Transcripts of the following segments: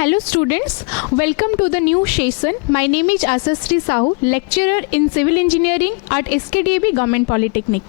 Hello students, welcome to the new session. My name is Asasri Sahu, lecturer in Civil Engineering at SKDAB Government Polytechnic.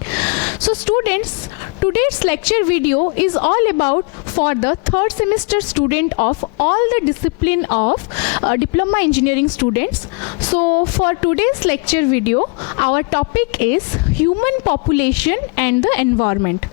So students, today's lecture video is all about for the third semester student of all the discipline of Diploma Engineering students. So for today's lecture video, our topic is human population and the environment.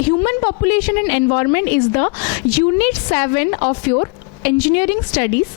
Human population and environment is the unit 7 of your engineering studies,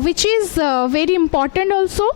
which is very important also.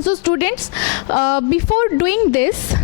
So students, before doing this,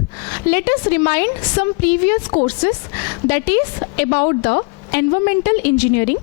let us remind some previous courses, that is about the environmental engineering.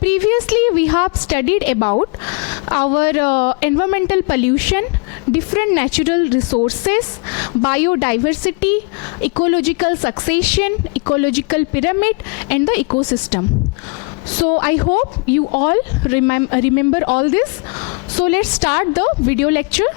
Previously we have studied about our environmental pollution, different natural resources, biodiversity, ecological succession, ecological pyramid and the ecosystem. So I hope you all remember all this. So let's start the video lecture.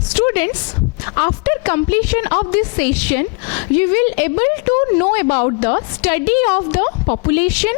Students, after completion of this session, you will able to know about the study of the population,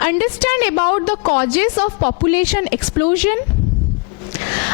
understand about the causes of population explosion,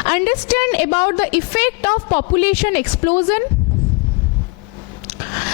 understand about the effect of population explosion,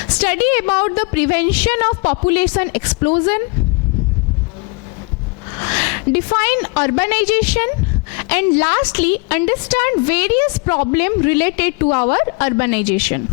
study about the prevention of population explosion, define urbanization, and lastly understand various problems related to our urbanization.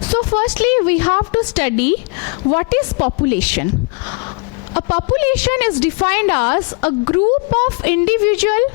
So firstly we have to study what is population. A population is defined as a group of individuals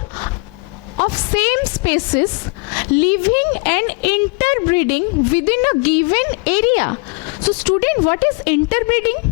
of same species living and interbreeding within a given area. So student, what is interbreeding?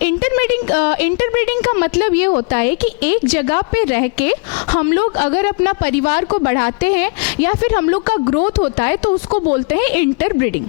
Interbreeding का मतलब ये होता है कि एक जगह पे रह के हम लोग अगर अपना परिवार को बढ़ाते हैं या फिर हम लोग का ग्रोथ होता है तो उसको बोलते हैं इंटरब्रीडिंग.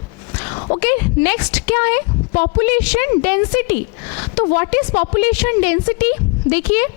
ओके, नेक्स्ट क्या है? Population density. तो व्हाट इज पॉपुलेशन डेंसिटी? देखिए,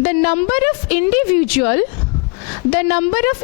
the number of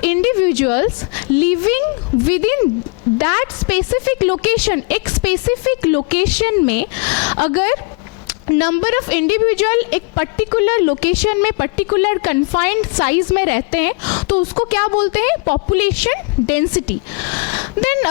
individuals living with in that specific location. एक स्पेसिफिक लोकेशन में अगर नंबर ऑफ इंडिविजुअल एक पर्टिकुलर लोकेशन में पर्टिकुलर कन्फाइंड साइज में रहते हैं तो उसको क्या बोलते हैं? Population density. देन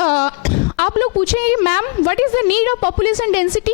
आप लोग पूछेंगे ma'am what is the need of population density?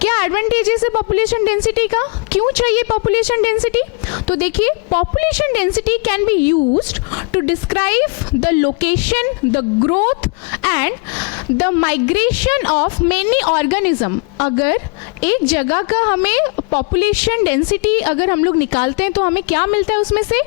क्या एडवांटेजेस है पॉपुलेशन डेंसिटी का? क्यों चाहिए पॉपुलेशन डेंसिटी? तो देखिए, population density can be used to describe the location, the growth and the migration of many organism. अगर एक जगह का हमें पॉपुलेशन डेंसिटी अगर हम लोग निकालते हैं तो हमें क्या मिलता है? उसमें से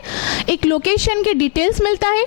एक लोकेशन के डिटेल्स मिलता है,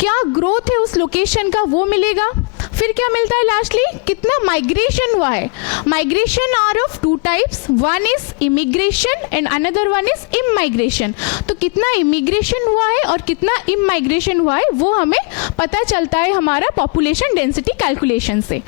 क्या ग्रोथ है उस लोकेशन का वो मिलेगा, फिर क्या मिलता है लास्टली? कितना माइग्रेशन हुआ है. Migration are of two types, one is immigration and another one is emigration. तो कितना इमिग्रेशन हुआ है और कितना इमाइग्रेशन हुआ है वो हमें पता चलता है हमारा पॉपुलेशन डेंसिटी कैलकुलेशन से.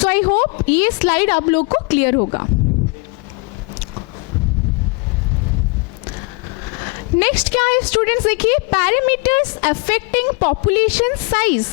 सो आई होप ये स्लाइड आप लोग को क्लियर होगा. नेक्स्ट क्या है स्टूडेंट्स? देखिए, पैरामीटर्स अफेक्टिंग पॉपुलेशन साइज.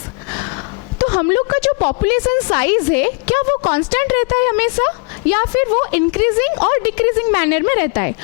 तो हम लोग का जो पॉपुलेशन साइज है क्या वो कांस्टेंट रहता है हमेशा या फिर वो इंक्रीजिंग और डिक्रीजिंग मैनर में रहता है?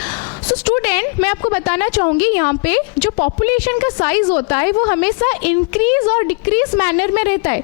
सो स्टूडेंट, मैं आपको बताना चाहूँगी यहाँ पे जो पॉपुलेशन का साइज होता है वो हमेशा इंक्रीज और डिक्रीज मैनर में रहता है.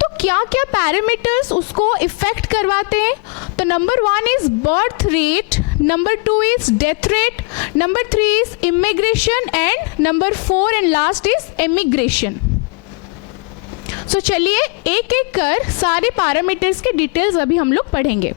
तो क्या क्या पैरामीटर्स उसको इफेक्ट करवाते हैं? तो number 1 is birth rate, number 2 is death rate, number 3 is immigration and number 4 and last is emigration. So चलिए एक एक कर सारे पैरामीटर्स के डिटेल्स अभी हम लोग पढ़ेंगे.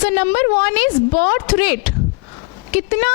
So number 1 is birth rate. कितना?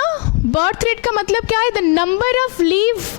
बर्थ रेट का मतलब क्या है? The number of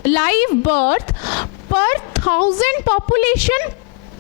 live birth पर 1000 population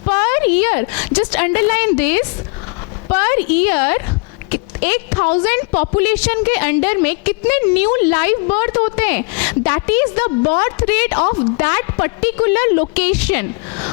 per year. Just underline this, per year 1000 population के अंडर में कितने न्यू लाइव बर्थ होते हैं? That is the birth rate of that particular location.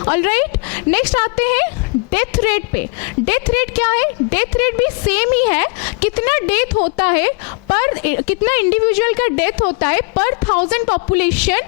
Alright, next आते हैं डेथ रेट पे. Death rate क्या है? डेथ रेट भी सेम ही है कि कितना डेथ होता है पर, कितना इंडिविजुअल का डेथ होता है पर 1000 पॉपुलेशन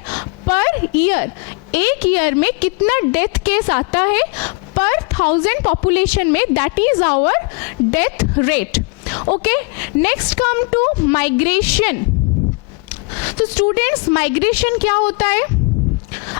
पर ईयर, एक ईयर में कितना डेथ केस आता है पर 1000 पॉपुलेशन में, that is our death rate. Okay, next come to migration. तो स्टूडेंट्स, माइग्रेशन क्या होता है?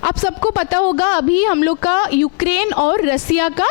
आप सबको पता होगा, अभी हम लोग का यूक्रेन और रसिया का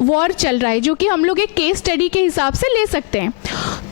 वॉर चल रहा है, जो कि हम लोग एक केस स्टडी के हिसाब से ले सकते हैं.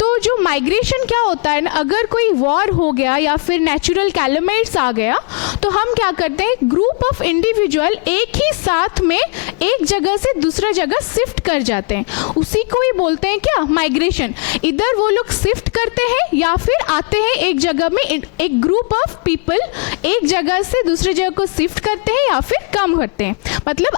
तो जो माइग्रेशन क्या होता है ना, अगर कोई वॉर हो गया या फिर नेचुरल कैलामिटीज आ गया, तो हम क्या करते हैं, ग्रुप ऑफ इंडिविजुअल एक ही साथ में एक जगह से दूसरा जगह शिफ्ट कर जाते हैं, उसी को ही बोलते हैं क्या, माइग्रेशन. इधर वो लोग शिफ्ट करते हैं या फिर आते हैं एक जगह में, एक ग्रुप ऑफ पीपल एक जगह से दूसरी जगह को शिफ्ट करते हैं या फिर कम करते हैं, मतलब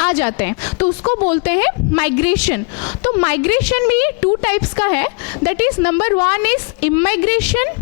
आ जाते हैं, तो उसको बोलते हैं माइग्रेशन. तो माइग्रेशन भी 2 टाइप्स का है, that is number 1 is immigration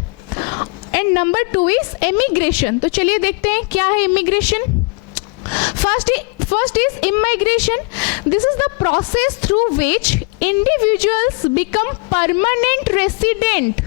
and number 2 is emigration. तो चलिए देखते हैं क्या है immigration. First is immigration. This is the process through which individuals become permanent resident.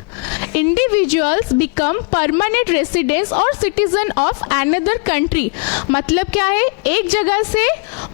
Individuals become permanent residents or citizen of another country. मतलब क्या है, एक जगह से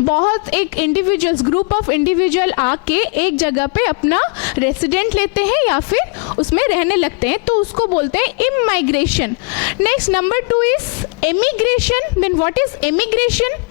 बहुत एक इंडिविजुअल्स, ग्रुप ऑफ इंडिविजुअल आके एक जगह पे अपना रेसिडेंट लेते हैं या फिर उसमें रहने लगते हैं, तो उसको बोलते हैं immigration. Next number 2 is emigration. Then what is emigration?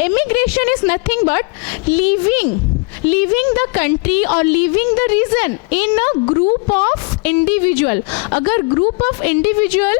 Emigration is nothing but leaving the country or leaving the region in a group of individual. अगर group of individual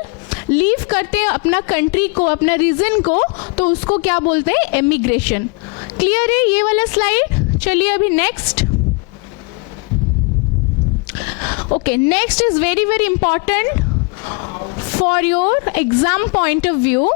लीव करते हैं अपना कंट्री को, अपना रीजन को, तो उसको क्या बोलते हैं, एमिग्रेशन. क्लियर है ये वाला स्लाइड? चलिए अभी next. Okay, next is very very important for your exam point of view.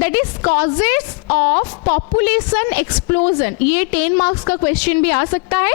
That is causes of population explosion. ये 10 मार्क्स का क्वेश्चन भी आ सकता है.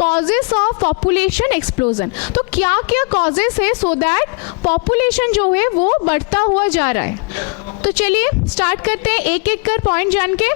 Causes of population explosion. तो क्या क्या causes है so that population जो है वो बढ़ता हुआ जा रहा है. तो चलिए स्टार्ट करते हैं एक एक कर पॉइंट जान के.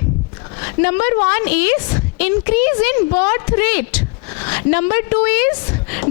Number 1 is increase in birth rate. Number 2 is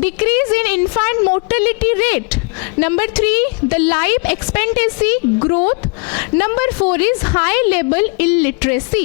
decrease in infant mortality rate. Number 3, the life expectancy growth. Number 4 is high level illiteracy.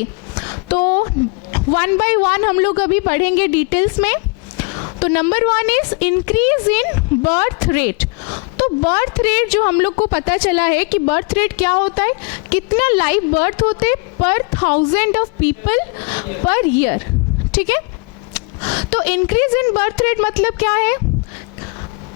तो 1 by 1 हम लोग अभी पढ़ेंगे डिटेल्स में. तो number 1 is increase in birth rate. तो birth rate जो हम लोग को पता चला है कि बर्थ रेट क्या होता है, कितना लाइव बर्थ होते हैं पर 1000 ऑफ पीपल पर ईयर. ठीक है, तो इंक्रीज इन बर्थ रेट मतलब क्या है,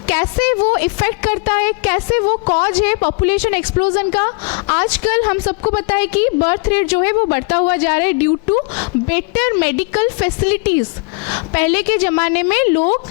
कैसे वो इफेक्ट करता है, कैसे वो कॉज है पॉपुलेशन एक्सप्लोजन का. आजकल हम सबको पता है कि बर्थ रेट जो है वो बढ़ता हुआ जा रहा है due to better medical facilities. पहले के ज़माने में लोग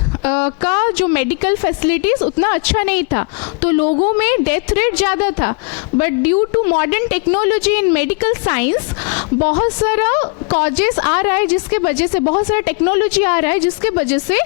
का जो मेडिकल फैसिलिटीज़ उतना अच्छा नहीं था, तो लोगों में डेथ रेट ज़्यादा था. But due to modern technology in medical science बहुत सारा कॉजेस आ रहा है, जिसके वजह से बहुत सारा टेक्नोलॉजी आ रहा है, जिसके वजह से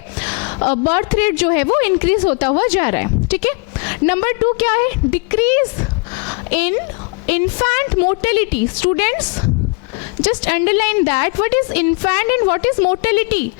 बर्थ रेट जो है वो इंक्रीज होता हुआ जा रहा है. ठीक है, नंबर 2 क्या है, decrease in infant mortality. Students just underline that, what is infant and what is mortality.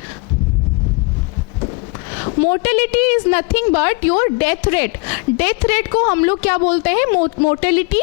Mortality is nothing but your death rate. Death rate को हम लोग क्या बोलते हैं, मोर्टेलिटी.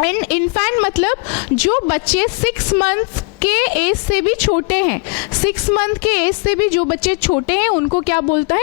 एंड इन्फेंट मतलब जो बच्चे 6 मंथ के एज से भी छोटे हैं, 6 मंथ के एज से भी जो बच्चे छोटे हैं उनको क्या बोलते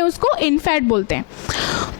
हैं उसको इन्फेंट बोलते हैं.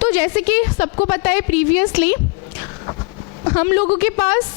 तो जैसे कि सबको पता है प्रीवियसली हम लोगों के पास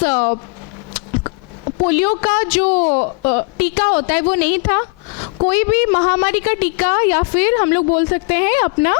पोलियो का जो टीका होता है वो नहीं था, कोई भी महामारी का टीका या फिर हम लोग बोल सकते हैं अपना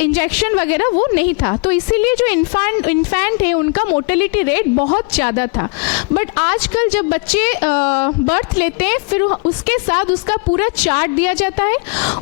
इंजेक्शन वगैरह वो नहीं था. तो इसीलिए जो इन्फेंट है उनका मोर्टेलिटी रेट बहुत ज़्यादा था. बट आजकल जब बच्चे बर्थ लेते हैं फिर उसके साथ उसका पूरा चार्ट दिया जाता है,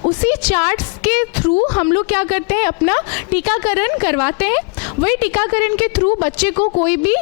उसी चार्ट्स के थ्रू हम लोग क्या करते हैं, अपना टीकाकरण करवाते हैं. वही टीकाकरण के थ्रू बच्चे को कोई भी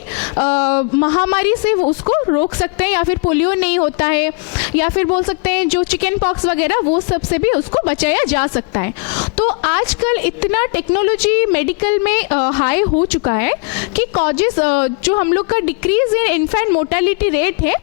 महामारी से उसको रोक सकते हैं, या फिर पोलियो नहीं होता है, या फिर बोल सकते हैं जो चिकन पॉक्स वगैरह वो सब से भी उसको बचाया जा सकता है। तो आजकल इतना टेक्नोलॉजी मेडिकल में हाई हो चुका है कि कॉजेस जो हम लोग का decrease in infant mortality rate है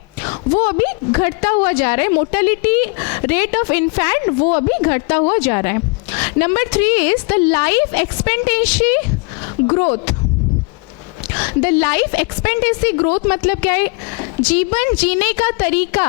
वो अभी घटता हुआ जा रहा है। मोर्टेलिटी रेट ऑफ इन्फेंट वो अभी घटता हुआ जा रहा है। Number 3 is the life expectancy growth. The life expectancy growth मतलब क्या है? जीवन जीने का तरीका।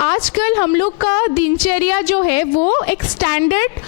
आजकल हम लोग का दिनचर्या जो है वो एक स्टैंडर्ड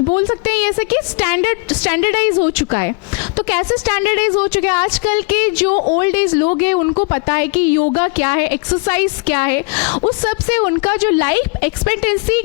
बोल सकते हैं जैसे कि स्टैंडर्डाइज हो चुका है। तो कैसे स्टैंडर्डाइज हो चुका है? आजकल के जो ओल्ड एज लोग हैं उनको पता है कि योगा क्या है, एक्सरसाइज क्या है, उस सब से उनका जो लाइफ एक्सपेक्टेंसी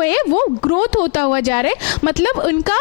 है वो ग्रोथ होता हुआ जा रहा है, मतलब उनका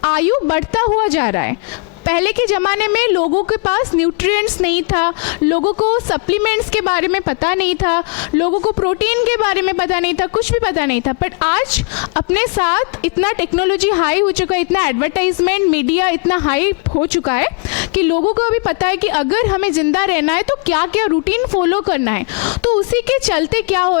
आयु बढ़ता हुआ जा रहा है। पहले के ज़माने में लोगों के पास न्यूट्रिएंट्स नहीं था, लोगों को सप्लीमेंट्स के बारे में पता नहीं था, लोगों को प्रोटीन के बारे में पता नहीं था, कुछ भी पता नहीं था। बट आज अपने साथ इतना टेक्नोलॉजी हाई हो चुका है, इतना एडवर्टाइजमेंट मीडिया इतना हाई हो चुका है कि लोगों को अभी पता है कि अगर हमें ज़िंदा रहना है तो क्या क्या रूटीन फॉलो करना है। तो उसी के चलते क्या हो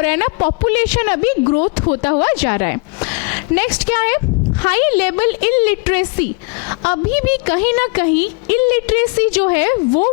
रहा है ना, पॉपुलेशन अभी ग्रोथ होता हुआ जा रहा है। नेक्स्ट क्या है? High level illiteracy. अभी भी कहीं ना कहीं इलिटरेसी जो है वो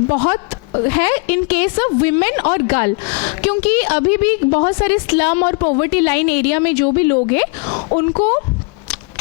बहुत है इन केस ऑफ विमेन और गर्ल, क्योंकि अभी भी बहुत सारे स्लम और पॉवर्टी लाइन एरिया में जो भी लोग हैं उनको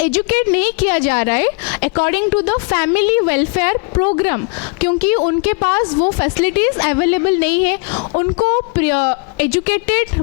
एजुकेट नहीं किया जा रहा है according to the family welfare programme, क्योंकि उनके पास वो फैसिलिटीज़ अवेलेबल नहीं है। उनको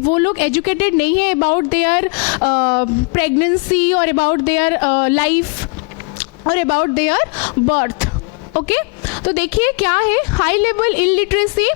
वो लोग एजुकेटेड नहीं है अबाउट देयर प्रेगनेंसी और अबाउट देयर लाइफ और अबाउट देयर बर्थ। ओके, तो देखिए क्या है high level illiteracy.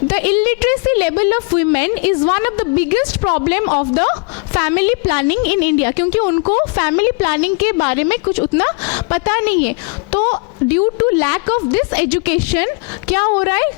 The illiteracy level of women is one of the biggest problem of the family planning in India, क्योंकि उनको फैमिली प्लानिंग के बारे में कुछ उतना पता नहीं है। तो due to lack of this education क्या हो रहा है,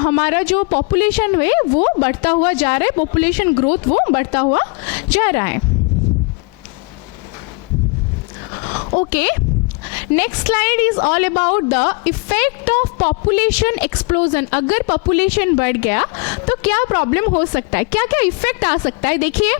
हमारा जो पॉपुलेशन है वो बढ़ता हुआ जा रहा है, पॉपुलेशन ग्रोथ वो बढ़ता हुआ जा रहा है। Okay, next slide is all about the effect of population explosion. अगर पॉपुलेशन बढ़ गया तो क्या प्रॉब्लम हो सकता है, क्या क्या इफेक्ट आ सकता है? देखिए,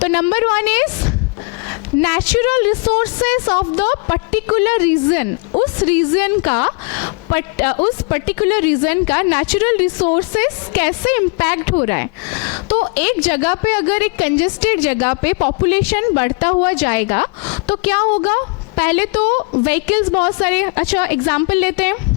तो number 1 is natural resources of the particular region. उस रीजन का उस पर्टिकुलर रीजन का नेचुरल रिसोर्सेस कैसे इम्पैक्ट हो रहा है। तो एक जगह पे अगर एक कंजेस्टेड जगह पे पॉपुलेशन बढ़ता हुआ जाएगा तो क्या होगा? पहले तो व्हीकल्स बहुत सारे, अच्छा एग्जाम्पल लेते हैं,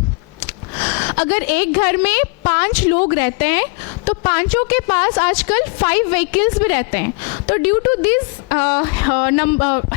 अगर एक घर में 5 लोग रहते हैं तो पांचों के पास आजकल 5 व्हीकल्स भी रहते हैं। तो due to this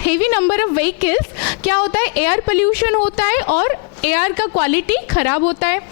heavy number of vehicles क्या होता है, एयर पोल्यूशन होता है और एयर का क्वालिटी खराब होता है।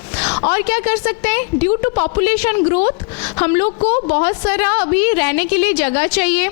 और क्या कर सकते हैं, ड्यू टू पॉपुलेशन ग्रोथ हम लोग को बहुत सारा अभी रहने के लिए जगह चाहिए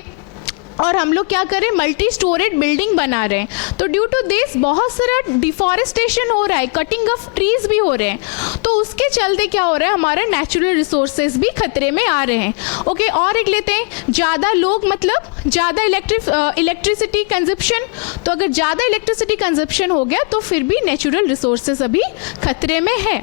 और हम लोग क्या करें, मल्टी स्टोरेड बिल्डिंग बना रहे हैं। तो ड्यू टू दिस बहुत सारा डिफॉरेस्टेशन हो रहा है, कटिंग ऑफ ट्रीज भी हो रहे हैं। तो उसके चलते क्या हो रहा है, हमारे नेचुरल रिसोर्सेज भी खतरे में आ रहे हैं। ओके, और एक लेते हैं, ज़्यादा लोग मतलब ज़्यादा इलेक्ट्रिसिटी कंजप्शन। तो अगर ज़्यादा इलेक्ट्रिसिटी कंजप्शन हो गया तो फिर भी नेचुरल रिसोर्सेज अभी खतरे में है।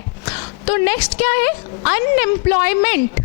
तो नेक्स्ट क्या है, अनएम्प्लॉयमेंट।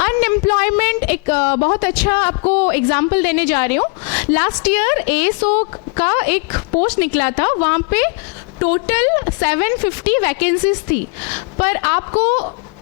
अनएम्प्लॉयमेंट एक बहुत अच्छा आपको एग्जाम्पल देने जा रही हूँ। लास्ट ईयर ASO का एक पोस्ट निकला था, वहाँ पे टोटल 750 वैकेंसीज थी। पर आपको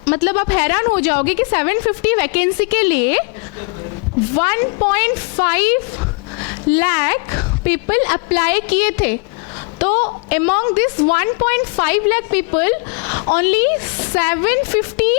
मतलब आप हैरान हो जाओगे कि 750 वैकेंसी के लिए 1.5 लाख पीपल अप्लाई किए थे। तो among this 1.5 lakh people, only 750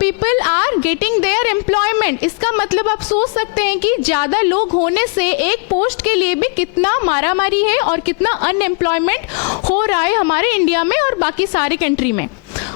people are getting their employment. इसका मतलब आप सोच सकते हैं कि ज़्यादा लोग होने से एक पोस्ट के लिए भी कितना मारामारी है और कितना अनएम्प्लॉयमेंट हो रहा है हमारे इंडिया में और बाकी सारी कंट्री में।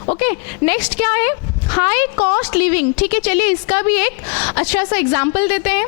ओके, नेक्स्ट क्या है, हाई कॉस्ट लिविंग। ठीक है, चलिए इसका भी एक अच्छा सा एग्जाम्पल देते हैं।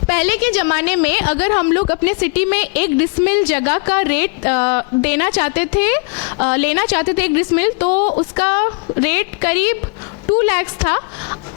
पहले के ज़माने में अगर हम लोग अपने सिटी में 1 डिसमिल जगह का रेट लेना चाहते थे 1 डिसमिल, तो उसका रेट करीब 2 lakhs था,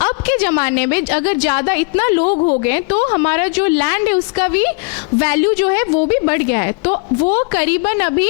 अब के ज़माने में अगर ज़्यादा इतना लोग हो गए तो हमारा जो लैंड है उसका भी वैल्यू जो है वो भी बढ़ गया है, तो वो करीबन अभी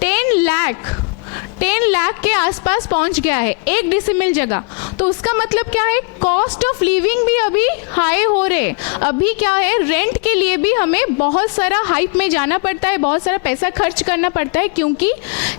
10 लाख के आसपास पहुंच गया है 1 डेसिमल जगह। तो उसका मतलब क्या है, कॉस्ट ऑफ लिविंग भी अभी हाई हो रहे। अभी क्या है, रेंट के लिए भी हमें बहुत सारा हाइप में जाना पड़ता है, बहुत सारा पैसा खर्च करना पड़ता है, क्योंकि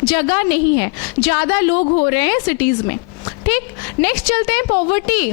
जगह नहीं है, ज़्यादा लोग हो रहे हैं सिटीज़ में। ठीक, नेक्स्ट चलते हैं पॉवर्टी।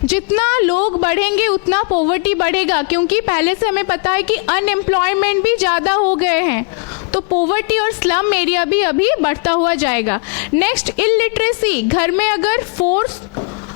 जितना लोग बढ़ेंगे उतना पॉवर्टी बढ़ेगा, क्योंकि पहले से हमें पता है कि अनएम्प्लॉयमेंट भी ज़्यादा हो गए हैं, तो पॉवर्टी और स्लम एरिया भी अभी बढ़ता हुआ जाएगा। Next, illiteracy. घर में अगर 4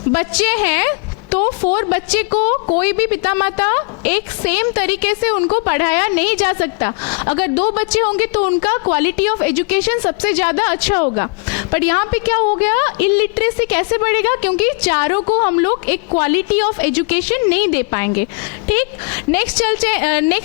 बच्चे हैं तो 4 बच्चे को कोई भी पिता माता एक सेम तरीके से उनको पढ़ाया नहीं जा सकता। अगर 2 बच्चे होंगे तो उनका क्वालिटी ऑफ एजुकेशन सबसे ज़्यादा अच्छा होगा। पर यहाँ पे क्या हो गया, इलिटरेसी कैसे बढ़ेगा, क्योंकि चारों को हम लोग एक क्वालिटी ऑफ एजुकेशन नहीं दे पाएंगे। ठीक, नेक्स्ट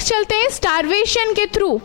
चलते हैं स्टारवेशन के थ्रू।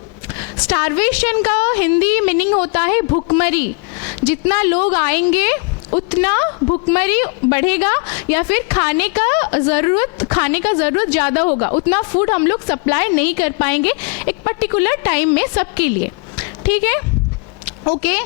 स्टारवेशन का हिंदी मीनिंग होता है भुखमरी। जितना लोग आएंगे उतना भुखमरी बढ़ेगा, या फिर खाने का ज़रूरत ज़्यादा होगा, उतना फूड हम लोग सप्लाई नहीं कर पाएंगे एक पर्टिकुलर टाइम में सबके लिए। ठीक है, okay.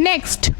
Next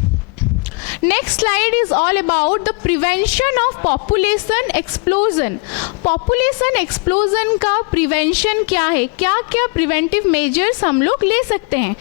slide is all about the prevention of population explosion. Population explosion का prevention क्या है, क्या क्या preventive measures हम लोग ले सकते हैं।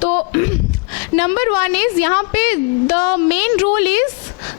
तो नंबर 1 इज, यहाँ पे the main role is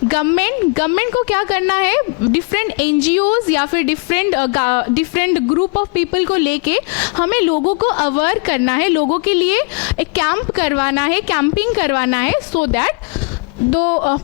government को क्या करना है, डिफरेंट NGOs या फिर डिफरेंट ग्रुप ऑफ पीपल को लेके हमें लोगों को अवेयर करना है, लोगों के लिए एक कैंपिंग करवाना है, so that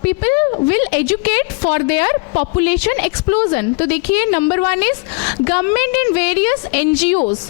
people will educate for their population explosion. तो देखिए, number 1 is government and various NGOs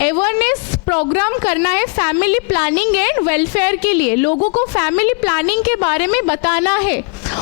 awareness programme करना है फैमिली प्लानिंग एंड वेलफेयर के लिए। लोगों को फैमिली प्लानिंग के बारे में बताना है,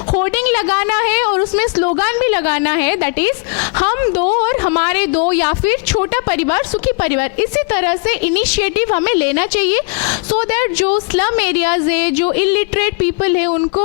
होर्डिंग लगाना है और उसमें स्लोगन भी लगाना है, दैट इज हम 2 और हमारे 2, या फिर छोटा परिवार सुखी परिवार। इसी तरह से इनिशिएटिव हमें लेना चाहिए, सो दैट जो स्लम एरियाज है, जो इलिटरेट पीपल है, उनको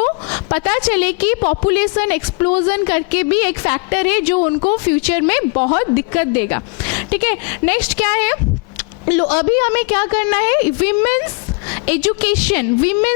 पता चले कि पॉपुलेशन एक्सप्लोजन करके भी एक फैक्टर है जो उनको फ्यूचर में बहुत दिक्कत देगा। ठीक है, नेक्स्ट क्या है, अभी हमें क्या करना है, विमेंस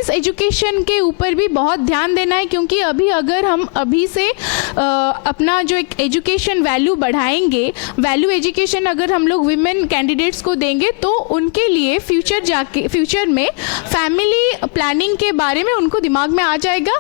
एजुकेशन के ऊपर भी बहुत ध्यान देना है, क्योंकि अगर हम अभी से अपना जो एक एजुकेशन वैल्यू बढ़ाएंगे, वैल्यू एजुकेशन अगर हम लोग विमेन कैंडिडेट्स को देंगे तो उनके लिए फ्यूचर में फैमिली प्लानिंग के बारे में उनको दिमाग में आ जाएगा,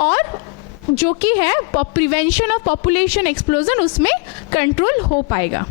और जो कि है प्रिवेंशन ऑफ पॉपुलेशन एक्सप्लोजन, उसमें कंट्रोल हो पाएगा।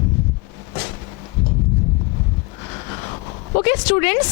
Okay students,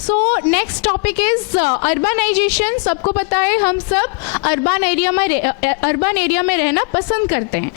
so next topic is urbanisation. सबको पता है हम सब अर्बन एरिया में रहना पसंद करते हैं।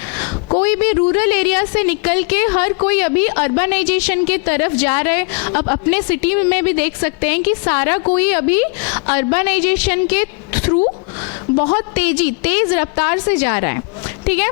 कोई भी रूरल एरिया से निकल के हर कोई अभी अर्बनाइजेशन के तरफ जा रहा है। अब अपने सिटी में भी देख सकते हैं कि सारा कोई अभी अर्बनाइजेशन के थ्रू बहुत तेज़ रफ्तार से जा रहा है। ठीक है,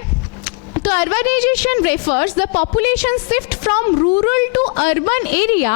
तो urbanization refers the population shift from rural to urban area,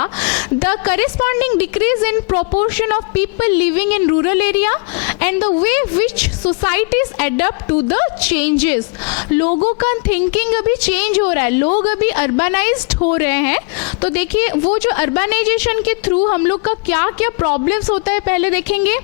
the corresponding decrease in proportion of people living in rural area and the way which societies adapt to the changes. लोगों का थिंकिंग अभी change हो रहा है, लोग अभी urbanised हो रहे हैं। तो देखिए, वो जो अर्बनाइजेशन के थ्रू हम लोग का क्या क्या प्रॉब्लम्स होता है पहले देखेंगे।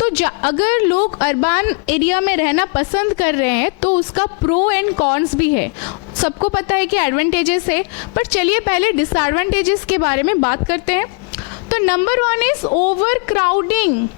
तो अगर लोग अर्बन एरिया में रहना पसंद कर रहे हैं तो उसका प्रो एंड कॉन्स भी है। सबको पता है कि एडवांटेजेस है, पर चलिए पहले डिसएडवांटेजेस के बारे में बात करते हैं। तो नंबर 1 इज ओवर क्राउडिंग।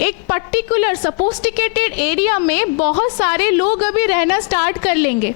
एक पर्टिकुलर सोफिस्टिकेटेड एरिया में बहुत सारे लोग अभी रहना स्टार्ट कर लेंगे,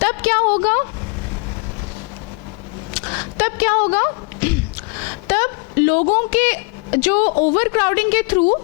तब क्या होगा, तब लोगों के जो ओवर क्राउडिंग के थ्रू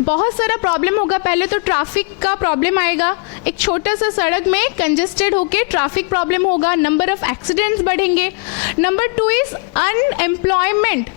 बहुत सारा प्रॉब्लम होगा। पहले तो ट्रैफिक का प्रॉब्लम आएगा, एक छोटा सा सड़क में कंजेस्टेड होके ट्रैफिक प्रॉब्लम होगा, नंबर ऑफ एक्सीडेंट्स बढ़ेंगे। Number 2 is unemployment.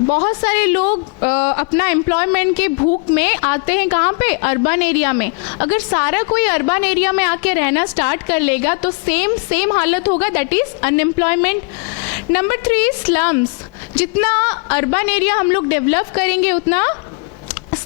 बहुत सारे लोग अपना एम्प्लॉयमेंट के भूख में आते हैं, कहाँ पे, अर्बन एरिया में। अगर सारा कोई अर्बन एरिया में आके रहना स्टार्ट कर लेगा तो सेम हालत होगा, that is unemployment. Number 3 slums. जितना अर्बन एरिया हम लोग डेवलप करेंगे उतना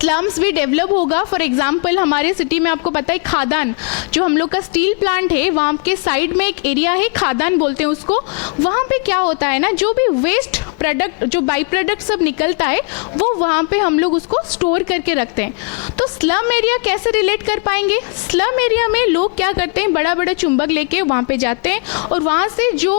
स्लम्स भी डेवलप होगा। फॉर एग्जांपल हमारे सिटी में आपको पता है खादान, जो हम लोग का स्टील प्लांट है वहाँ के साइड में एक एरिया है, खादान बोलते हैं उसको। वहाँ पे क्या होता है ना, जो भी वेस्ट प्रोडक्ट, जो बाई प्रोडक्ट सब निकलता है वो वहाँ पे हम लोग उसको स्टोर करके रखते हैं। तो स्लम एरिया कैसे रिलेट कर पाएंगे? स्लम एरिया में लोग क्या करते हैं, बड़ा बड़ा चुंबक लेके वहाँ पे जाते हैं और वहाँ से जो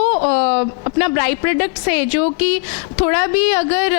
अपना बाई प्रोडक्ट्स है, जो कि थोड़ा भी अगर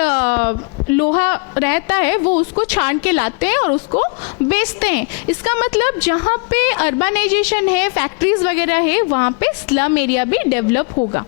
लोहा रहता है वो उसको छान के लाते हैं और उसको बेचते हैं। इसका मतलब जहाँ पे अर्बनाइजेशन है, फैक्ट्रीज वगैरह है, वहाँ पे स्लम एरिया भी डेवलप होगा।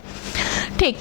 ठीक।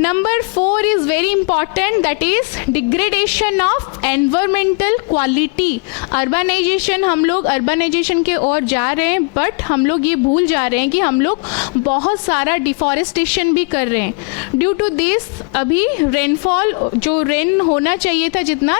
Number 4 is very important, that is degradation of environmental quality. Urbanisation, हम लोग अर्बनाइजेशन के ओर जा रहे हैं, बट हम लोग ये भूल जा रहे हैं कि हम लोग बहुत सारा डिफॉरेस्टेशन भी कर रहे हैं। ड्यू टू दिस अभी रेनफॉल, जो रेन होना चाहिए था जितना,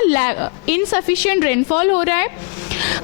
इनसफिशिएंट रेनफॉल हो रहा है।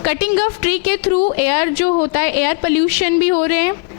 कटिंग ऑफ ट्री के थ्रू एयर जो होता है, एयर पोल्यूशन भी हो रहे हैं।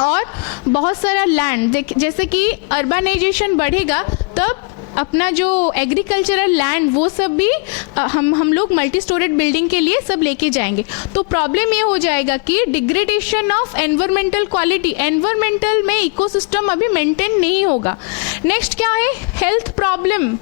और बहुत सारा लैंड, जैसे कि अर्बनाइजेशन बढ़ेगा तब अपना जो एग्रीकल्चरल लैंड वो सब भी हम लोग मल्टी स्टोरेड बिल्डिंग के लिए सब लेके जाएंगे। तो प्रॉब्लम ये हो जाएगा कि degradation of environmental quality, environmental में इकोसिस्टम अभी मेंटेन नहीं होगा। नेक्स्ट क्या है? Health problem.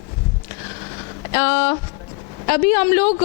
अभी हम लोग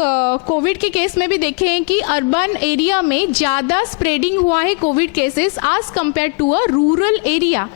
कोविड के केस में भी देखे हैं कि अर्बन एरिया में ज़्यादा स्प्रेडिंग हुआ है Covid cases as compare to a rural area.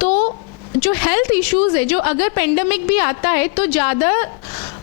तो जो हेल्थ इश्यूज़ है, जो अगर पेंडेमिक भी आता है तो ज़्यादा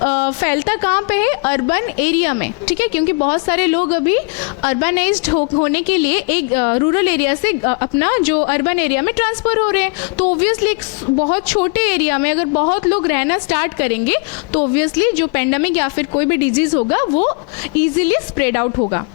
फैलता कहाँ पे है? अर्बन एरिया में। ठीक है, क्योंकि बहुत सारे लोग अभी अर्बनाइज्ड होने के लिए एक रूरल एरिया से अपना जो अर्बन एरिया में ट्रांसफ़र हो रहे हैं। तो ओब्वियसली एक बहुत छोटे एरिया में अगर बहुत लोग रहना स्टार्ट करेंगे तो ओब्वियसली जो पेंडेमिक या फिर कोई भी डिजीज़ होगा वो ईजिली स्प्रेड आउट होगा।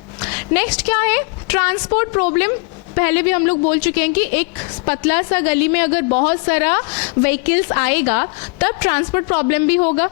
नेक्स्ट क्या है? Transport problem. पहले भी हम लोग बोल चुके हैं कि एक पतला सा गली में अगर बहुत सारा व्हीकल्स आएगा तब ट्रांसपोर्ट प्रॉब्लम भी होगा।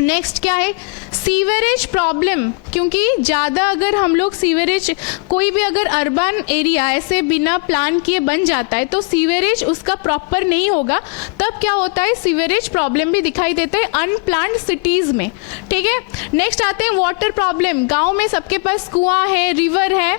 नेक्स्ट क्या है? सीवरेज प्रॉब्लम, क्योंकि ज़्यादा अगर हम लोग सीवरेज, कोई भी अगर अर्बन एरिया ऐसे बिना प्लान किए बन जाता है तो सीवरेज उसका प्रॉपर नहीं होगा, तब क्या होता है? सीवरेज प्रॉब्लम भी दिखाई देता है अनप्लान्ड सिटीज़ में। ठीक है। नेक्स्ट आते हैं वाटर प्रॉब्लम। गाँव में सबके पास कुआं है, रिवर है,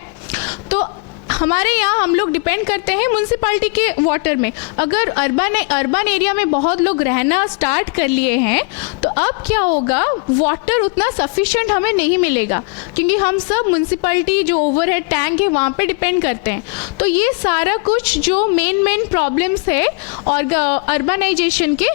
तो हमारे यहाँ हम लोग डिपेंड करते हैं म्यूनसिपैलिटी के वाटर में। अगर अर्बन एरिया में बहुत लोग रहना स्टार्ट कर लिए हैं तो अब क्या होगा? वाटर उतना सफिशिएंट हमें नहीं मिलेगा, क्योंकि हम सब म्यूनसिपैलिटी जो ओवरहेड टैंक है वहाँ पे डिपेंड करते हैं। तो ये सारा कुछ जो मेन प्रॉब्लम्स है और अर्बनाइजेशन के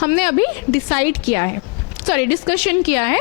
हमने अभी डिस्कशन किया है।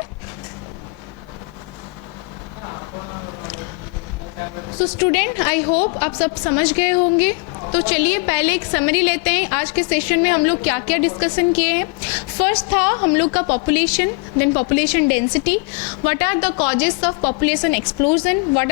सो स्टूडेंट, आई होप आप सब समझ गए होंगे। तो चलिए पहले एक समरी लेते हैं। आज के सेशन में हम लोग क्या क्या डिस्कशन किए हैं। फर्स्ट था हम लोग का population, then population density, what are the causes of population explosion, what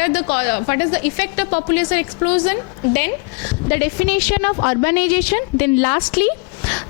is the effect of population explosion, then the definition of urbanisation, then lastly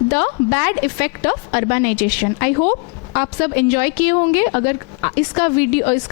the bad effect of urbanisation. I hope आप सब enjoy किए होंगे। अगर इसका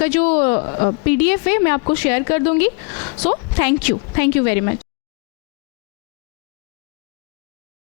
जो PDF है मैं आपको शेयर कर दूंगी। So thank you very much.